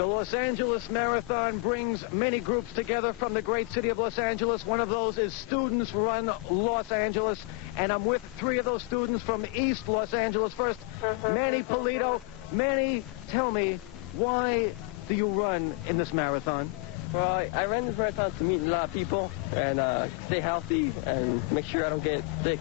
The Los Angeles Marathon brings many groups together from the great city of Los Angeles. One of those is Students Run Los Angeles, and I'm with three of those students from East Los Angeles. First, Manny Polito. Manny, tell me, why do you run in this marathon? Well, I ran this marathon to meet a lot of people and stay healthy and make sure I don't get sick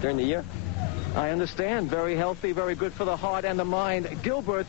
during the year. I understand. Very healthy, very good for the heart and the mind. Gilbert,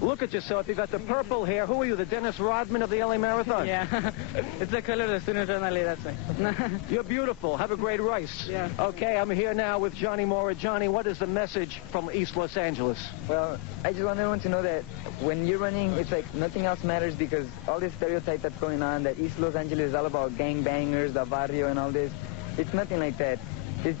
look at yourself. You got the purple hair. Who are you, the Dennis Rodman of the LA Marathon? Yeah, it's the color of the Students Run LA, that's me. You're beautiful. Have a great race. Yeah. Okay, I'm here now with Johnny Mora. Johnny, what is the message from East Los Angeles? Well, I just want everyone to know that when you're running, it's like nothing else matters, because all this stereotype that's going on, that East Los Angeles is all about gangbangers, the barrio and all this, it's nothing like that. It's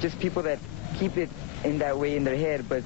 just people that keep it in that way in their head, but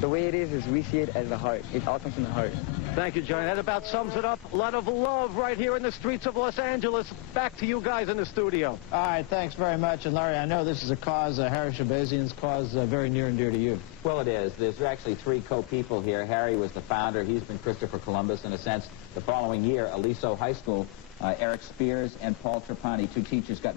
the way it is we see it as the heart. It all comes from the heart. Thank you, Johnny. That about sums it up. A lot of love right here in the streets of Los Angeles. Back to you guys in the studio. All right, thanks very much. And Larry, I know this is a cause, Harry Shabazian's cause, very near and dear to you. Well, it is. There's actually three co-people here. Harry was the founder. He's been Christopher Columbus in a sense. The following year, Aliso High School, Eric Spears and Paul Trapani, two teachers, got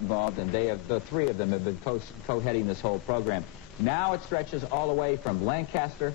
involved, and the three of them have been co-heading this whole program. Now it stretches all the way from Lancaster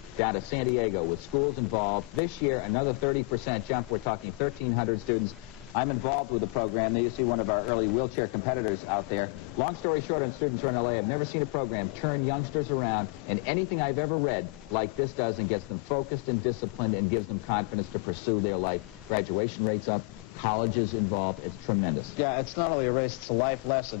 down to San Diego with schools involved. This year, another 30% jump. We're talking 1,300 students. I'm involved with the program. There you see one of our early wheelchair competitors out there. Long story short, on Students Run LA, I've never seen a program turn youngsters around, and anything I've ever read like this does, and gets them focused and disciplined and gives them confidence to pursue their life. Graduation rates up, colleges involved. It's tremendous. Yeah, it's not only a race, it's a life lesson.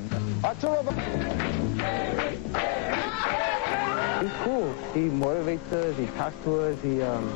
He's cool. He motivates us, he talks to us,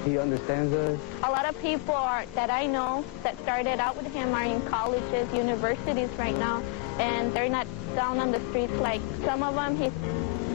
he understands us. A lot of people that I know that started out with him are in colleges, universities right now, and they're not down on the streets like some of them.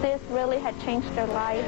This really had changed their life.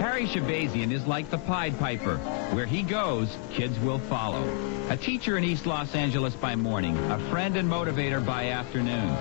Harry Shabazian is like the Pied Piper. Where he goes, kids will follow. A teacher in East Los Angeles by morning, a friend and motivator by afternoon.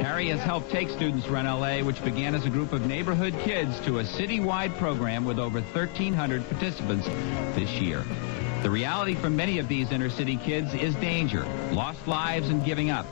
Harry has helped take Students Run LA, which began as a group of neighborhood kids, to a citywide program with over 1,300 participants this year. The reality for many of these inner-city kids is danger, lost lives, and giving up.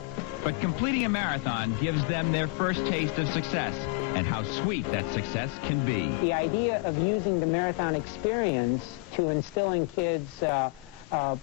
But completing a marathon gives them their first taste of success, and how sweet that success can be. The idea of using the marathon experience to instill in kids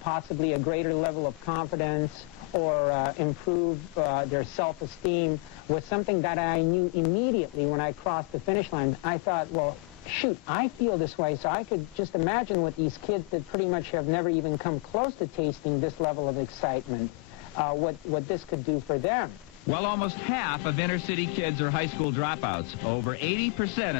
possibly a greater level of confidence or improve their self-esteem was something that I knew immediately when I crossed the finish line. I thought, well, shoot, I feel this way, so I could just imagine what these kids that pretty much have never even come close to tasting this level of excitement, what this could do for them. Well, almost half of inner-city kids are high school dropouts. Over 80%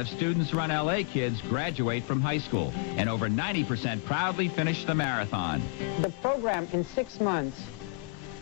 of Students Run LA kids graduate from high school, and over 90% proudly finish the marathon. The program in 6 months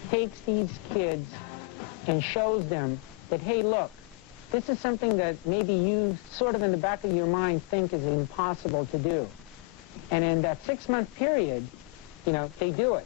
takes these kids and shows them that, hey, look, this is something that maybe you sort of in the back of your mind think is impossible to do. And in that 6-month period, you know, they do it.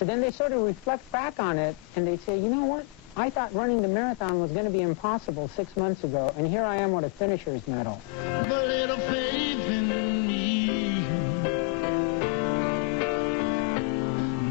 So then they sort of reflect back on it, and they say, you know what? I thought running the marathon was going to be impossible 6 months ago, and here I am with a finisher's medal. Have a little faith in me.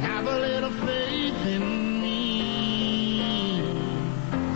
Have a little faith in me.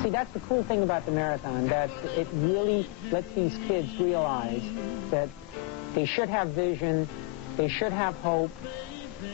See, that's the cool thing about the marathon, that it really lets these kids realize that they should have vision, they should have hope,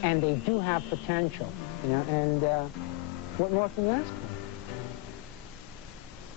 and they do have potential, you know, and what more can you ask for?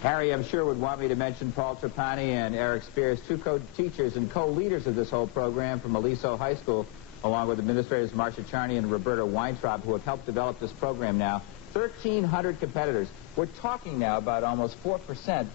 Harry, I'm sure, would want me to mention Paul Trapani and Eric Spears, two co-teachers and co-leaders of this whole program from Aliso High School, along with administrators Marcia Charney and Roberta Weintraub, who have helped develop this program now. 1,300 competitors. We're talking now about almost 4%,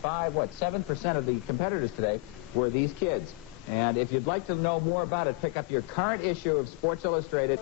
7% of the competitors today were these kids. And if you'd like to know more about it, pick up your current issue of Sports Illustrated.